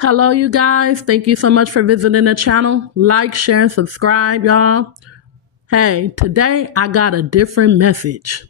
Hello, you guys. Thank you so much for visiting the channel. Like, share, and subscribe, y'all. Hey, today I got a different message.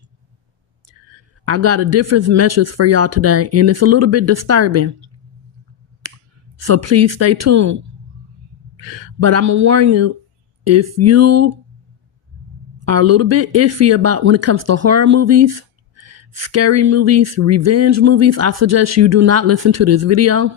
I got a different message for y'all today, and it's a little bit disturbing. So please stay tuned. But I'm going to warn you, if you are a little bit iffy about when it comes to horror movies, scary movies, revenge movies, I suggest you do not listen to this video.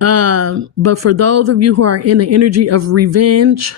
But for those of you who are in the energy of revenge,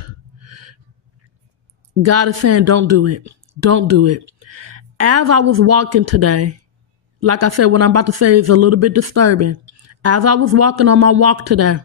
God is saying, don't do it. Don't do it. As I was walking today, like I said, what I'm about to say is a little bit disturbing. As I was walking on my walk today,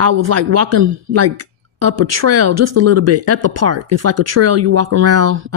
I was like walking like up a trail just a little bit at the park. It's like a trail you walk around.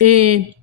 And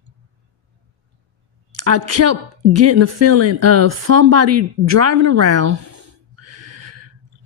I kept getting the feeling of somebody driving around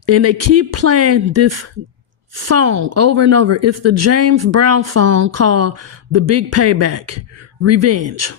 and they keep playing this song over and over. It's the James Brown song called The Big Payback, Revenge.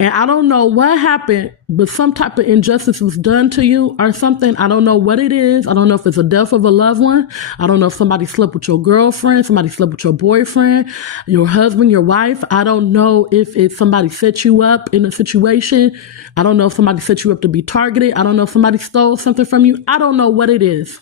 And I don't know what happened, but some type of injustice was done to you or something. I don't know what it is. I don't know if it's a death of a loved one. I don't know if somebody slept with your girlfriend, somebody slept with your boyfriend, your husband, your wife. I don't know if it's somebody set you up in a situation. I don't know if somebody set you up to be targeted. I don't know if somebody stole something from you. I don't know what it is.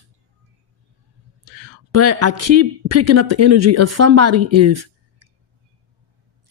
But I keep picking up the energy of somebody is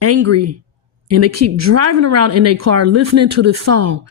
angry and they keep driving around in their car listening to this song,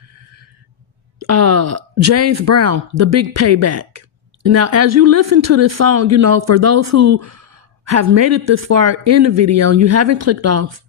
James Brown, The Big Payback. Now, as you listen to this song, you know, for those who have made it this far in the video and you haven't clicked off,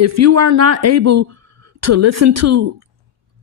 if you are not able to listen to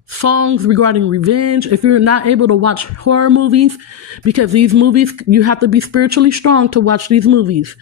songs regarding revenge, if you're not able to watch horror movies, because these movies, you have to be spiritually strong to watch these movies.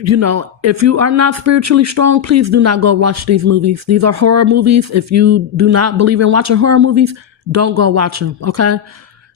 You know, if you are not spiritually strong, please do not go watch these movies. These are horror movies. If you do not believe in watching horror movies, don't go watch them, okay?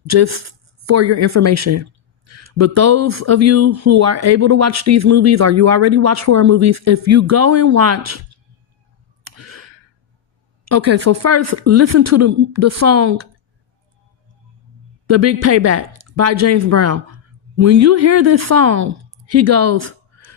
Just for your information. But those of you who are able to watch these movies or you already watch horror movies, if you go and watch... Okay, so first, listen to the song, The Big Payback by James Brown. When you hear this song, he goes,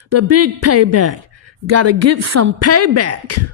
the big payback, gotta get some payback.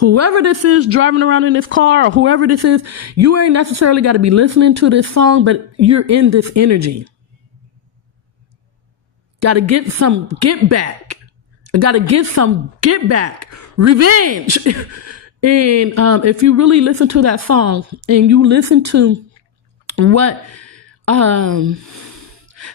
Whoever this is driving around in this car or whoever this is, you ain't necessarily got to be listening to this song, but you're in this energy. Gotta get some get back. I gotta get some get back. Revenge. And if you really listen to that song and you listen to what,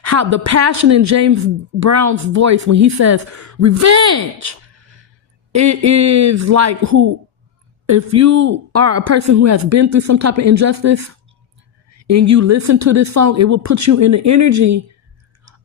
how the passion in James Brown's voice when he says revenge, it is like if you are a person who has been through some type of injustice and you listen to this song, it will put you in the energy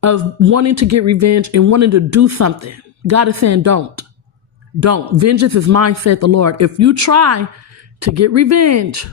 of wanting to get revenge and wanting to do something. God is saying, don't. Vengeance is mine, said the Lord. If you try to get revenge,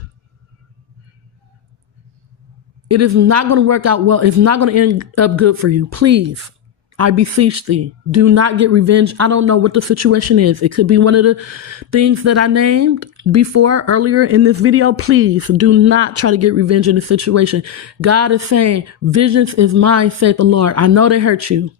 it is not going to work out well. It's not going to end up good for you. Please, I beseech thee, do not get revenge. I don't know what the situation is. It could be one of the things that I named before earlier in this video. Please do not try to get revenge in this situation. God is saying, vengeance is mine, said the Lord. I know they hurt you.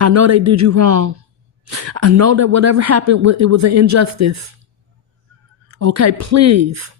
I know they did you wrong. I know that whatever happened, it was an injustice. Okay, please,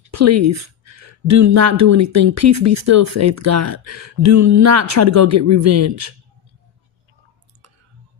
do not do anything. Peace be still, saith God. Do not try to go get revenge.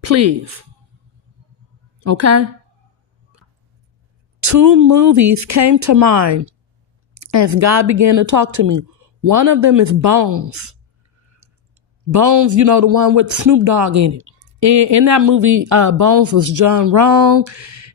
Please. Okay? 2 movies came to mind as God began to talk to me. One of them is Bones. Bones, you know, the one with Snoop Dogg in it. In that movie, Bones was done wrong.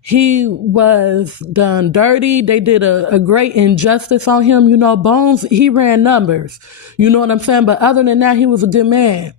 He was done dirty. They did a great injustice on him. You know, Bones, he ran numbers. You know what I'm saying? But other than that, he was a good man.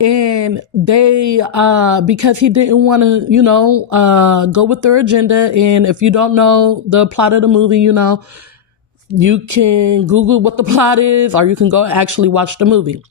And they, because he didn't want to, you know, go with their agenda. And if you don't know the plot of the movie, you know, you can Google what the plot is, or you can go actually watch the movie.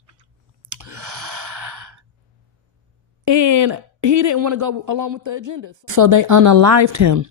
And he didn't want to go along with the agenda. So they unalived him.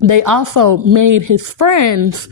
they also made his friends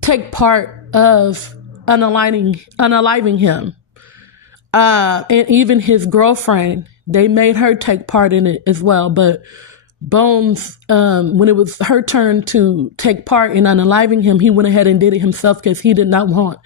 take part of unaliving him. And even his girlfriend, they made her take part in it as well. But Bones, when it was her turn to take part in unaliving him, he went ahead and did it himself because he did not want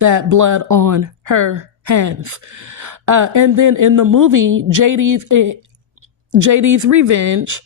that blood on her hands. And then in the movie, JD's Revenge,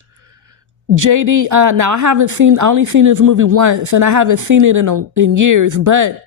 JD, now I only seen this movie once, and I haven't seen it in years, but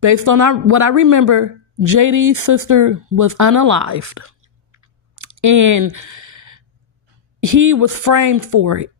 based on what I remember, JD's sister was unalived, and he was framed for it.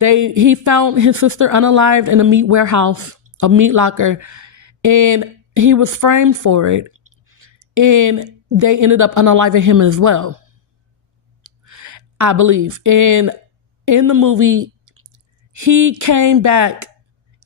He found his sister unalived in a meat warehouse, a meat locker, and he was framed for it, and they ended up unaliving him as well, I believe. And in the movie, he came back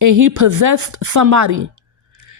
and he possessed somebody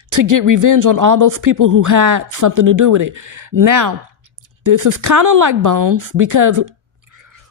to get revenge on all those people who had something to do with it. Now, this is kind of like Bones, because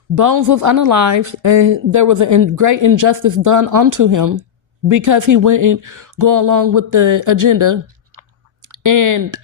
Bones was unalived and there was a great injustice done unto him because he went and go along with the agenda. And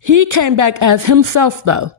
he came back as himself, though.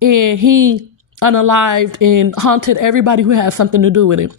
And he unalived and haunted everybody who had something to do with it.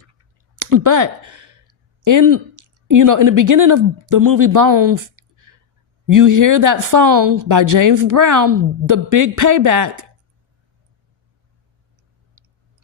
But in the beginning of the movie Bones, you hear that song by James Brown, The Big Payback,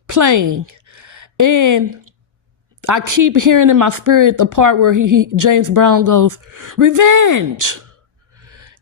playing. And I keep hearing in my spirit the part where James Brown goes, "Revenge."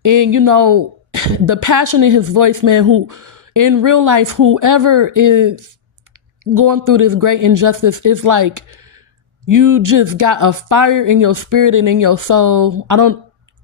And the passion in his voice, man, who in real life, whoever is going through this great injustice, it's like you just got a fire in your spirit and in your soul.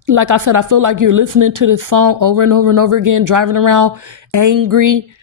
Like I said, I feel like you're listening to this song over and over and over again, driving around angry,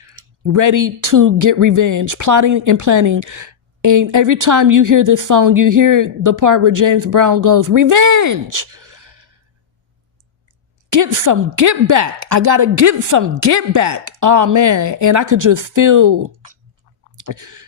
ready to get revenge, plotting and planning. And every time you hear this song, you hear the part where James Brown goes, "Revenge. Get back. I gotta get back." Oh man. And I could just feel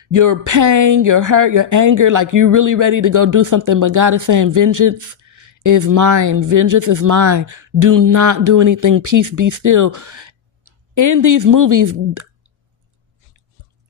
your pain, your hurt, your anger, like you're really ready to go do something. But God is saying, vengeance is mine. Vengeance is mine. Do not do anything. Peace, be still. In these movies,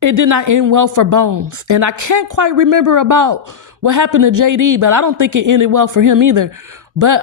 it did not end well for Bones. And I can't quite remember about what happened to JD, but I don't think it ended well for him either. But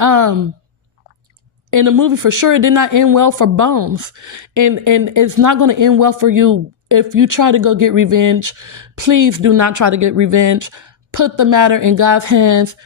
in the movie, for sure, it did not end well for Bones. And it's not going to end well for you if you try to go get revenge. Please do not try to get revenge. Put the matter in God's hands.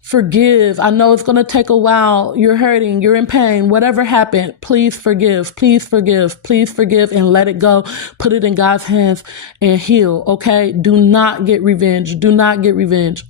Forgive. I know it's going to take a while. You're hurting. You're in pain. Whatever happened, please forgive. Please forgive. Please forgive and let it go. Put it in God's hands and heal. Okay? Do not get revenge. Do not get revenge.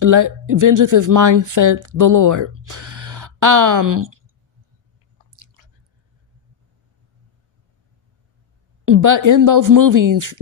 Vengeance is mine, said the Lord. But in those movies,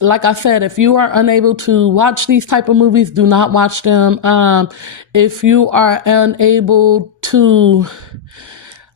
like I said, if you are unable to watch these type of movies, do not watch them. If you are unable to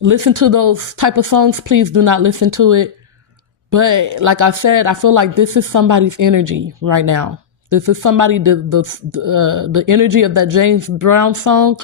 listen to those type of songs, please do not listen to it. But like I said, I feel like this is somebody's energy right now. This is somebody, the energy of that James Brown song,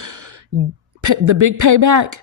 The Big Payback,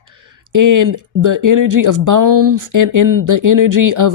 in the energy of Bones, and in the energy of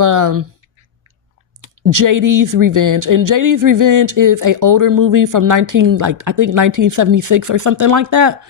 JD's Revenge. And JD's Revenge is a older movie from 1976 or something like that.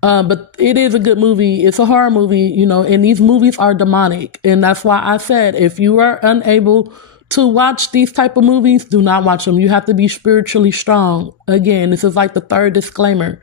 But it is a good movie. It's a horror movie, and these movies are demonic. And that's why I said, if you are unable to watch these type of movies, do not watch them. You have to be spiritually strong. Again, this is like the third disclaimer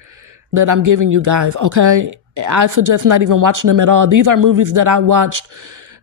that I'm giving you guys, okay? I suggest not even watching them at all. These are movies that I watched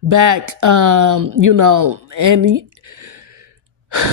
back, and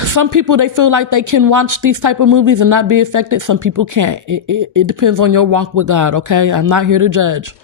some people, they feel like they can watch these type of movies and not be affected. Some people can't. It depends on your walk with God, okay? I'm not here to judge.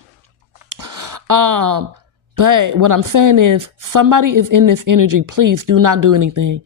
But what I'm saying is, somebody is in this energy. Please do not do anything.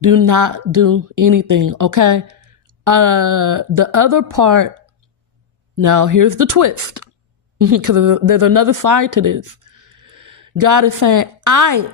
Do not do anything, okay? The other part, now here's the twist, because there's another side to this. God is saying, I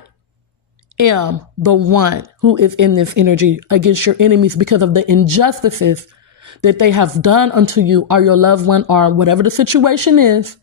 am the one who is in this energy against your enemies because of the injustices that they have done unto you or your loved one or whatever the situation is.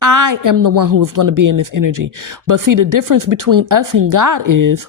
I am the one who is going to be in this energy. But see, the difference between us and God is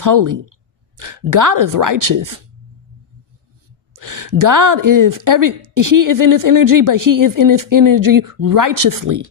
holy. God is righteous. He is in this energy, but he is in this energy righteously.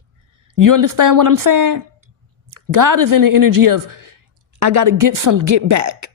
You understand what I'm saying? God is in the energy of, I got to get back.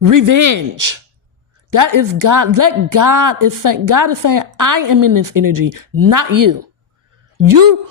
Revenge. That is God. God is saying, I am in this energy, not you. You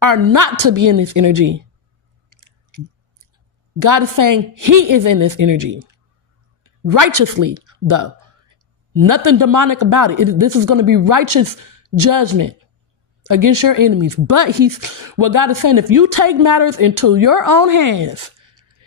are not to be in this energy. God is saying he is in this energy. Righteously, though. Nothing demonic about it. This is going to be righteous judgment against your enemies. But what God is saying, if you take matters into your own hands,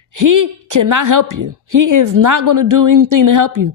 he cannot help you. He is not going to do anything to help you.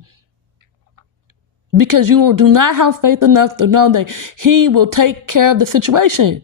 Because you do not have faith enough to know that he will take care of the situation.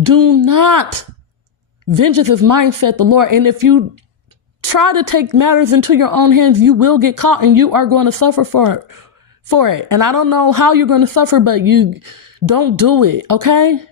Do not. Vengeance is mine, said the Lord. And if you try to take matters into your own hands, you will get caught and you are going to suffer for it. And I don't know how you're going to suffer, but you don't do it, okay?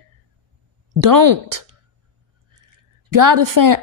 Don't. God is saying,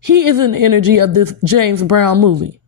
he is in the energy of this James Brown movie.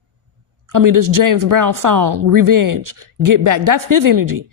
This James Brown song, Revenge, Get Back. That's his energy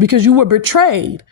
because you were betrayed.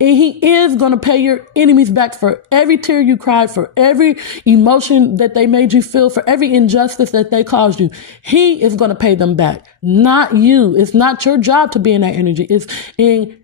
And he is going to pay your enemies back for every tear you cried, for every emotion that they made you feel, for every injustice that they caused you. He is going to pay them back, not you. It's not your job to be in that energy. It's in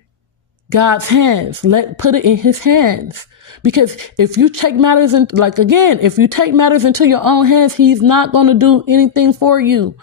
God's hands. Put it in his hands. Because if you take matters if you take matters into your own hands, he's not going to do anything for you.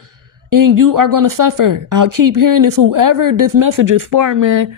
And you are going to suffer. I'll keep hearing this. Whoever this message is for, man,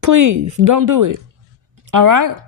please don't do it. All right?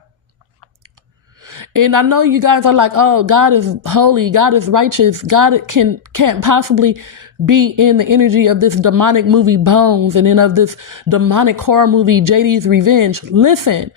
And I know you guys are like, oh, God is holy. God is righteous. God can't possibly be in the energy of this demonic movie Bones and then of this demonic horror movie JD's Revenge. Listen,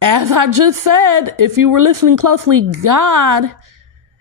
as I just said, if you were listening closely, God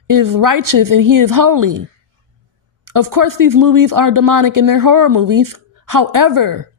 is righteous and he is holy. Of course, these movies are demonic and they're horror movies. However,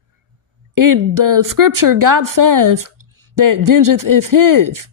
in the scripture, God says that vengeance is his.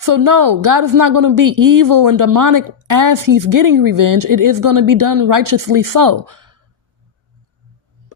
So no, God is not going to be evil and demonic as he's getting revenge. It is going to be done righteously so.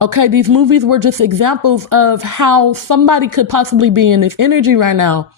Okay, these movies were just examples of how somebody could possibly be in this energy right now.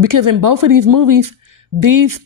Because in both of these movies, these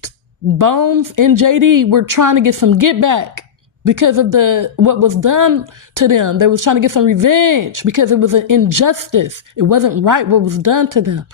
Bones and JD were trying to get some get back because of what was done to them. They was trying to get some revenge because it was an injustice. It wasn't right what was done to them.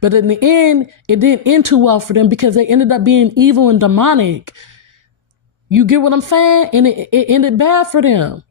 But in the end, it didn't end too well for them because they ended up being evil and demonic. You get what I'm saying? And it ended bad for them.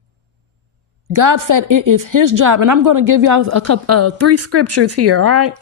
God said it is his job. And I'm going to give y'all 3 scriptures here, all right?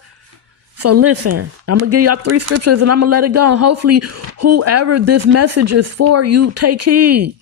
So listen, I'm going to give y'all 3 scriptures and I'm going to let it go. And hopefully whoever this message is for, you take heed.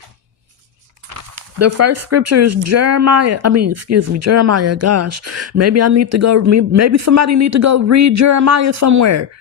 The first scripture is Jeremiah. Gosh, maybe somebody need to go read Jeremiah somewhere.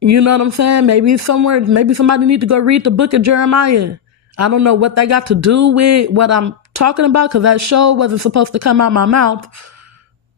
You know what I'm saying? Maybe somebody need to go read the book of Jeremiah. I don't know what that got to do with what I'm talking about because that show wasn't supposed to come out my mouth.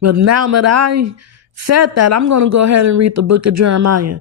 But now that I said that, I'm going to go ahead and read the book of Jeremiah.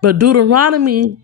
But Deuteronomy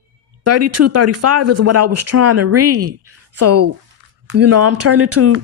32:35 is what I was trying to read. So, I'm turning to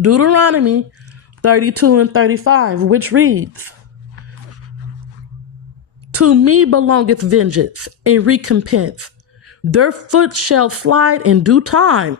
Deuteronomy 32:35, which reads, "To me belongeth vengeance and recompense. Their foot shall slide in due time."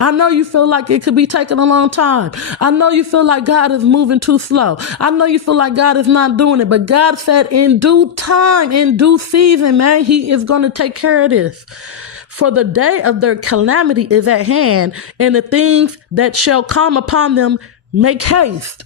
I know you feel like it could be taking a long time. I know you feel like God is moving too slow. I know you feel like God is not doing it. But God said in due time, in due season, man, he is going to take care of this. "For the day of their calamity is at hand, and the things that shall come upon them make haste."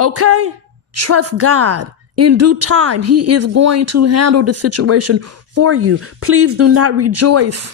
Okay? Trust God. In due time, he is going to handle the situation for you. Please do not rejoice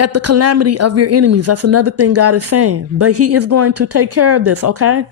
at the calamity of your enemies. That's another thing God is saying. But he is going to take care of this, okay?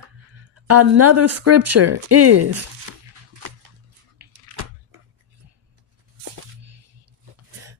Another scripture is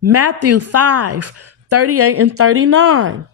Matthew 5:38 and 39.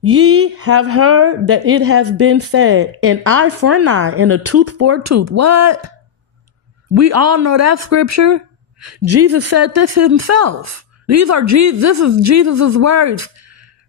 Ye have heard that it has been said, an eye for an eye and a tooth for a tooth. What? We all know that scripture. Jesus said this himself. This is Jesus' words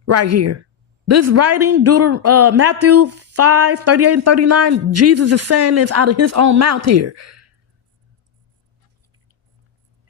right here. This writing, Matthew 5:38 and 39, Jesus is saying this out of his own mouth here.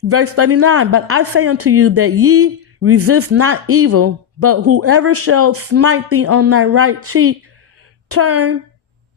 Verse 39, but I say unto you that ye resist not evil, but whoever shall smite thee on thy right cheek, turn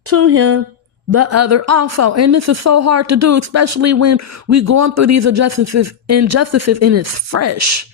to him the other also. And this is so hard to do, especially when we going through these injustices and it's fresh.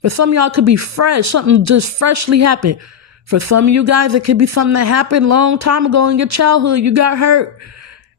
For some of y'all, it could be fresh, something just freshly happened. For some of you guys, it could be something that happened a long time ago in your childhood. You got hurt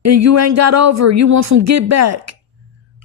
and you ain't got over it. You want some get back.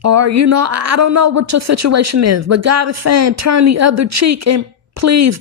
Or, I don't know what your situation is, but God is saying, turn the other cheek and please,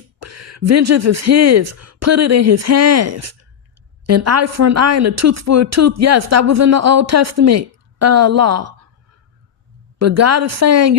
vengeance is his. Put it in his hands. An eye for an eye and a tooth for a tooth. Yes, that was in the Old Testament law. But God is saying,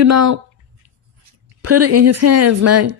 put it in his hands, man.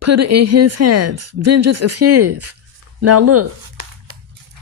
Put it in his hands. Vengeance is his. Now look.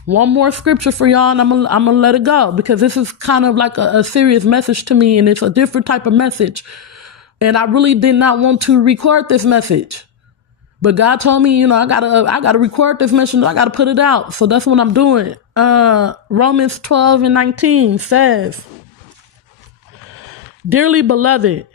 One more scripture for y'all, and I'm gonna let it go, because this is kind of like a serious message to me, and it's a different type of message. And I really did not want to record this message, but God told me, I gotta record this message. I gotta put it out, so that's what I'm doing. Romans 12 and 19 says, "Dearly beloved,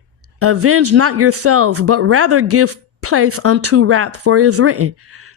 avenge not yourselves, but rather give place unto wrath, for it is written,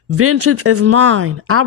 vengeance is mine. I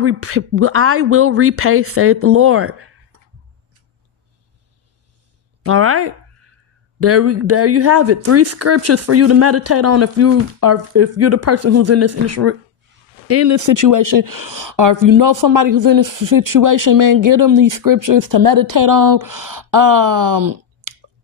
will repay, saith the Lord." All right. There you have it. 3 scriptures for you to meditate on if you're the person who's in this situation, or if you know somebody who's in this situation, man, give them these scriptures to meditate on.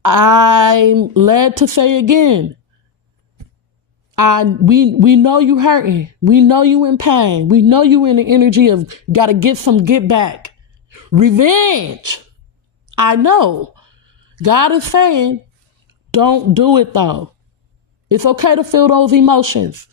I'm led to say again, we know you hurting. We know you in pain. We know you in the energy of gotta get back. Revenge. I know. God is saying, don't do it though. It's okay to feel those emotions,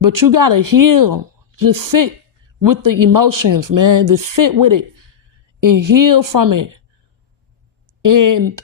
but you gotta heal. Just sit with the emotions, man. Just sit with it and heal from it. And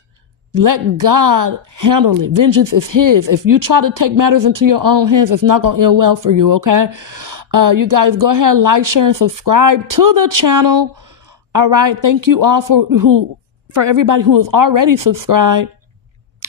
let God handle it. Vengeance is his. If you try to take matters into your own hands, it's not going to end well for you, okay? You guys go ahead, like, share, and subscribe to the channel. All right. Thank you all for everybody who is already subscribed.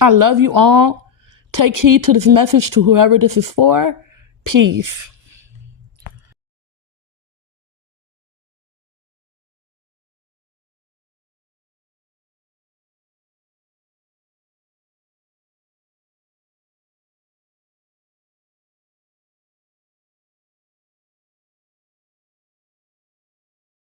I love you all. Take heed to this message to whoever this is for. Peace.